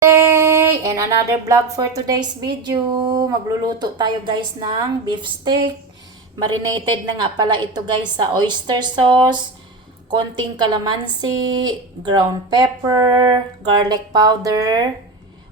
Hey! And another vlog for today's video. Magluluto tayo guys ng beef steak. Marinated na nga pala ito guys sa oyster sauce, konting kalamansi, ground pepper, garlic powder,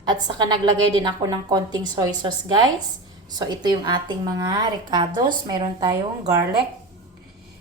at saka naglagay din ako ng konting soy sauce guys. So ito yung ating mga ricados. Meron tayong garlic.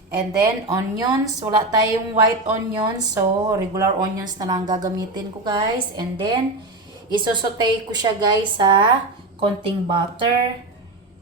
And then, onions. Wala tayong white onions. So, regular onions na lang gagamitin ko, guys. And then, isosote ko siya, guys, sa konting butter.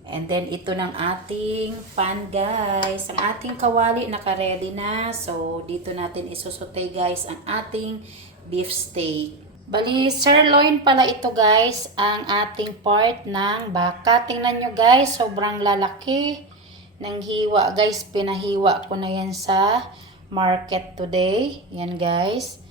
And then, ito ng ating pan, guys. Ang ating kawali, naka-ready na. So, dito natin isosote, guys, ang ating beef steak. Bali, sirloin pala ito, guys, ang ating part ng baka. Tingnan nyo, guys, sobrang lalaki ng hiwa guys. Pinahiwa ko na yan sa market today. Yan guys.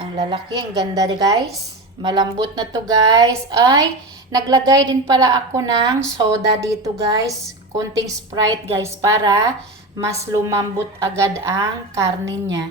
Ang lalaki, ang ganda guys. Malambot na to guys. Ay, naglagay din pala ako ng soda dito guys. Konting Sprite guys para mas lumambot agad ang karne niya.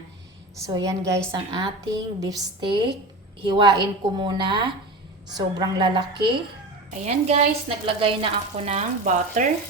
So yan guys ang ating beef steak. Hiwain ko muna. Sobrang lalaki. Ayan guys, naglagay na ako ng butter.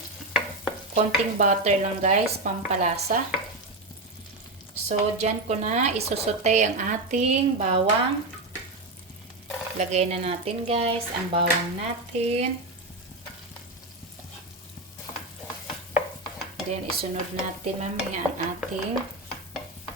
Konting butter lang guys, pampalasa. So, dyan ko na isusote ang ating bawang. Lagay na natin guys, ang bawang natin. Then, isunod natin mamaya ang ating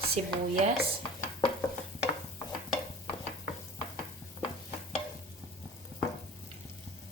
sibuyas.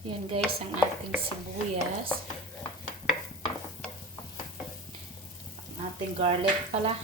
Yan guys, ang ating sibuyas. Ang ating garlic pala.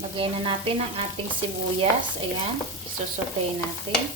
Lagay na natin ang ating sibuyas. Ayan, isusutay natin.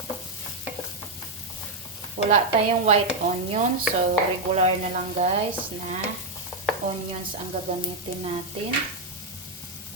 Wala tayong white onion. So, regular na lang guys na onions ang gagamitin natin.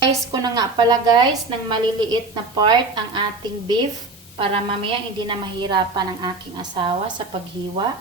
Guys, ko na nga pala guys, ng maliliit na part ang ating beef. Para mamaya hindi na mahirapan ang aking asawa sa paghiwa.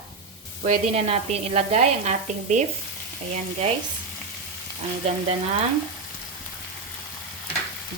Pwede na natin ilagay ang ating beef. Ayan guys. Ang ganda ng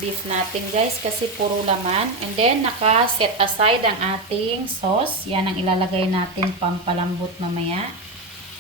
beef natin guys kasi puro laman. And then naka-set aside ang ating sauce. Yan ang ilalagay natin pampalambot mamaya.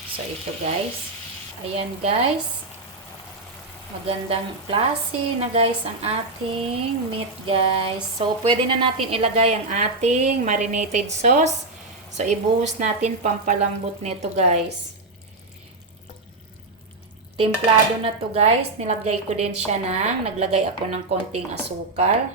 So ito guys. Ayan guys. Magandang klase na guys ang ating meat guys. So, pwede na natin ilagay ang ating marinated sauce. So, ibuhos natin pampalambot nito guys. Templado na to guys. Nilagay ko din siya naglagay ako ng konting asukal.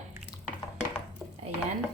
Ayan.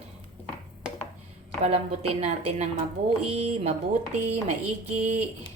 Palambutin natin ng mabuti, maigi.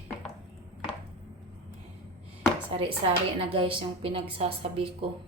Sari-sari na guys yung pinagsasabi ko.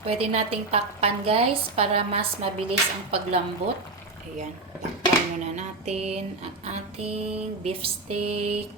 Pwede nating takpan guys para mas mabilis ang paglambot. Ayan. Takpan muna natin ang ating beef steak.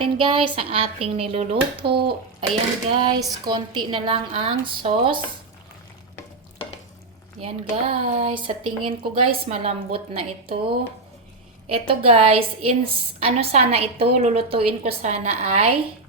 Ayan guys, ang ating niluluto. Ayan guys, konti na lang ang sauce. Ayan guys, sa tingin ko guys, malambot na ito. Ito guys, sana ito, lulutuin ko sana ay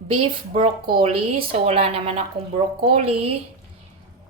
beef broccoli. So, wala naman akong broccoli.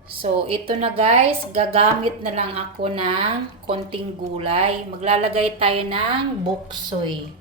So, ito na guys. Gagamit na lang ako ng konting gulay. Maglalagay tayo ng buksoy.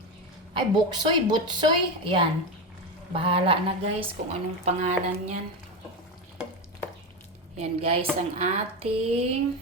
Ay, buksoy, butsoy. Ayan. Bahala na guys kung anong pangalan yan. Ayan guys, ang ating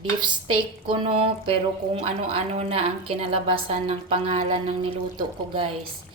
beef steak ko no. Pero kung ano-ano na ang kinalabasan ng pangalan ng niluto ko guys.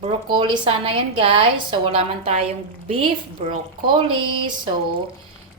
Broccoli sana yan guys. So, wala man tayong beef broccoli. So,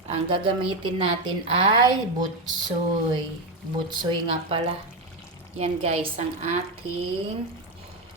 ang gagamitin natin ay butsoy. Butsoy nga pala. Yan guys, ang ating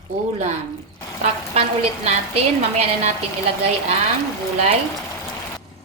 ulam. Takpan ulit natin. Mamaya na natin ilagay ang gulay.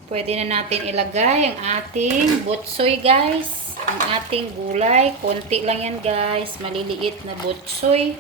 Pwede na natin ilagay ang ating butsoy guys. Ang ating gulay. Konti lang yan guys. Maliliit na butsoy.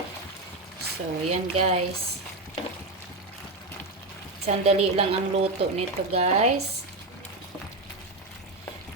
So, yan guys. Sandali lang ang luto nito guys.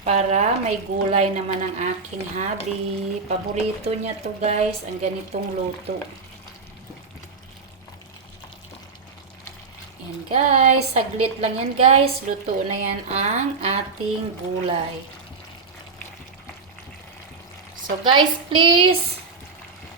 Para may gulay naman ang aking hubby. Paborito niya to guys, ang ganitong luto. Yan Yan guys, saglit lang yan guys. Luto na yan ang ating gulay. So guys, please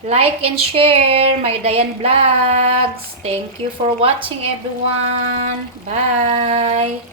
like and share my Dayan Vlogs. Thank you for watching everyone. Bye!